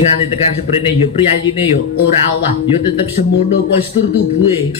nganti tekan seprene yo priyayine yo ora owah yo tetep semono postur tubuhe.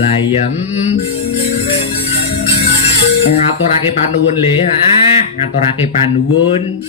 Layem ngaturake panuwun le, ngaturake panuwun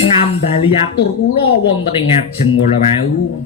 ngambali atur kula wonten ing ngajeng kula mau.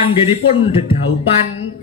Anggenipun dedaupan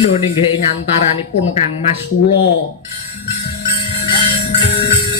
nuning nggih ing antaranipun Kang Mas kula.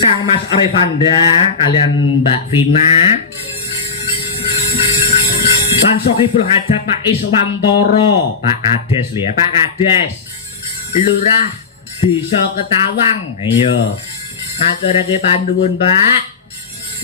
Kang Mas Arifanda kalian Mbak Vina lan Sokibul Hajat Pak Iswantoro, Pak Kades lho ya, Pak Kades Lurah Desa Ketawang. Iya ngaturake panuwun Pak,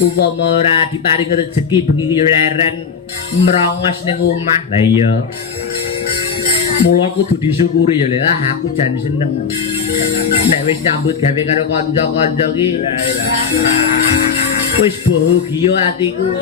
upama ora diparing rejeki bengi leren merongos ning omah. Lah iya mula kudu disyukuri ya lah, aku jan seneng nek wis nyambut gawe karo kanca-kanca ki wis bahagia atiku.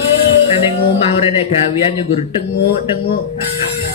Ning omah ora nek gawean nyunggur tenguk-tenguk.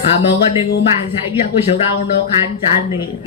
Monggo ning omah saiki aku wis ora ono kancane.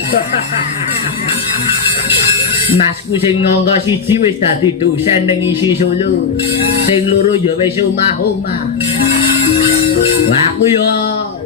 Masku sing nganggo siji wis dadi dosen ning isi Solo. Sing loro ya wis omah-omah. Wah aku ya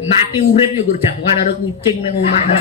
mati urip ya gur jagongan karo kucing ning omah.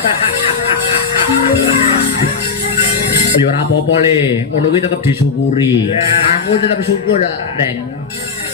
Ya ora apa-apa le, ngono kuwi tetep disyukuri. Aku tetep syukur Reng.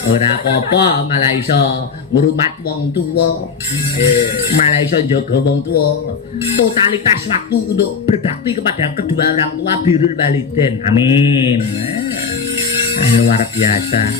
Ora apa-apa malah iso ngrumat wong tuwa. Malah iso njaga wong tuwa. Totalitas waktu untuk berbakti kepada kedua orang tua, birrul walidain. Amin. Luar biasa.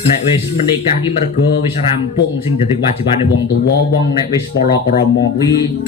Nek wis menikah ki mergo wis rampung sing dadi kewajibane wong tuwa. Wong nek wis palakrama kuwi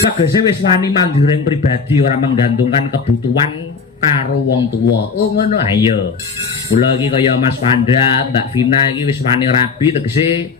tegese wis wani mandiri pribadi, ora menggantungkan kebutuhan karo wong tuwa. Oh ngono ayo. Kula iki kaya Mas Wanda, Mbak Vina iki wis wani rabi tegese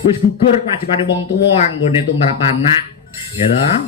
wis gugur kewajibane wong tuwa anggone tumrap anak, ya toh.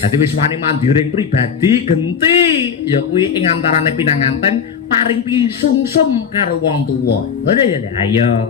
Dadi wis wani mandiri pribadi, genti ya kuwi ing antarane pinanganten paring pisungsum karo wong tuwa. Ngono ya, ayo.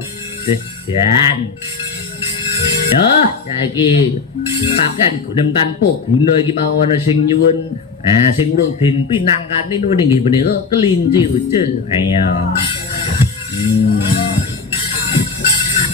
Jan. Yo, saiki pakan gunem tanpa guna iki mau ana sing nyuwun. Sing urung den pinangkane nuwun inggih menika kelinci ucul. Ayo.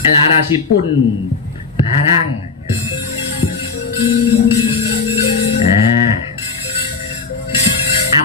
Larasipun barang.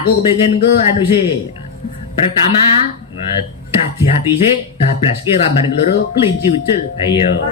Aku kepengin ku anu sih. Pertama, dadi hati sih, dablaske rambane keloro kelinci ucul. Ayo.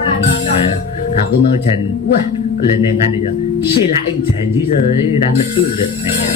Aku mau jan wah kelenengan itu. Silain janji ora metu lho. Ayo.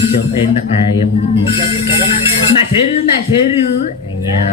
Iso enak ayam. Mas Heru. Ayo.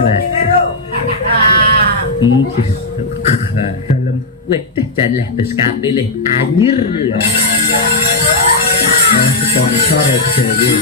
Wah. Dalam weh jan lah terus kapile anyir. Sponsor jadi.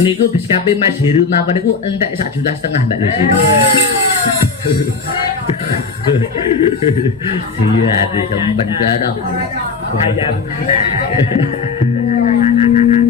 Niku bis kape Mas Heru mawon niku entek 1,5 juta Mbak Lucy. Iya disempen karo.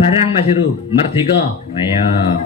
Barang Mas Heru merdeka. Ayo.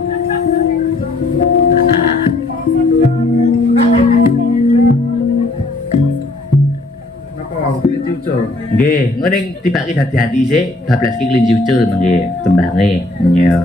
Nggih, ngene tibake dadi ati sik, bablaske kelinci ucul nggih, tembange. Iya.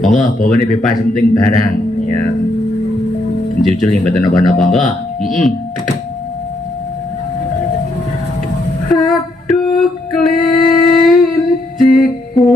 Monggo bawane bebas penting barang, ya. Kelinci ucul nggih mboten napa-napa, monggo. Aduh kelinciku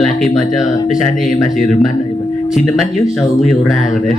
lagi maca pesane Mas Irman jineman yo suwi ora ngono.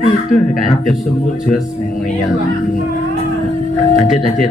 Itu kadep semut jos ngoyo. Lanjut.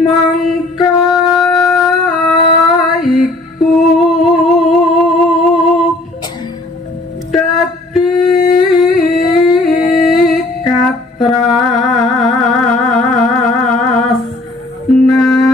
Mangka iku dadi katras na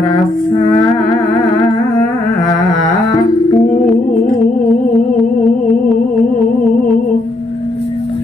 rasaku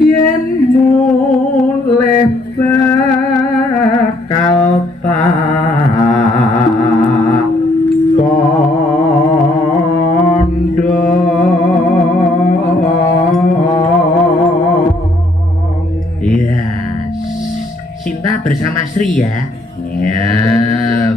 yen mulih bakal tak kondo iya Sinta bersama Sri ya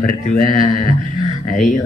berdua ayo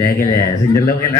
lagi lah senjelok kan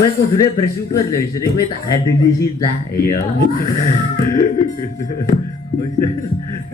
kowe kudune bersyukur lho Sri kowe tak gandeng Sinta iya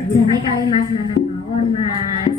Jane kali Mas Nanang mawon Mas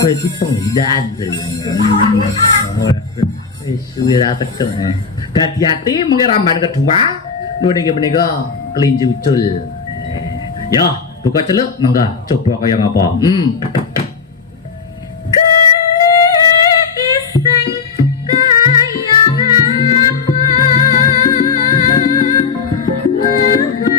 kowe iki penghindaan wis suwe ra tekem hati-hati mengke ramban kedua nuwun inggih menika kelinci ucul yo buka celuk monggo coba kaya ngapa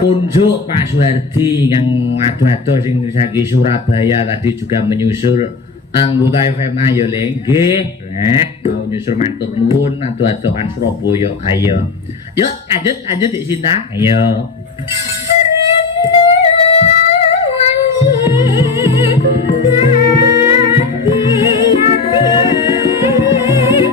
Kunjuk Pak Suhardi yang ado-ado sing saking Surabaya tadi juga menyusul anggota FMA ya lenggih mau nyusul matur nuwun ado-ado kan Surabaya ayo yuk lanjut Dik Sinta ayo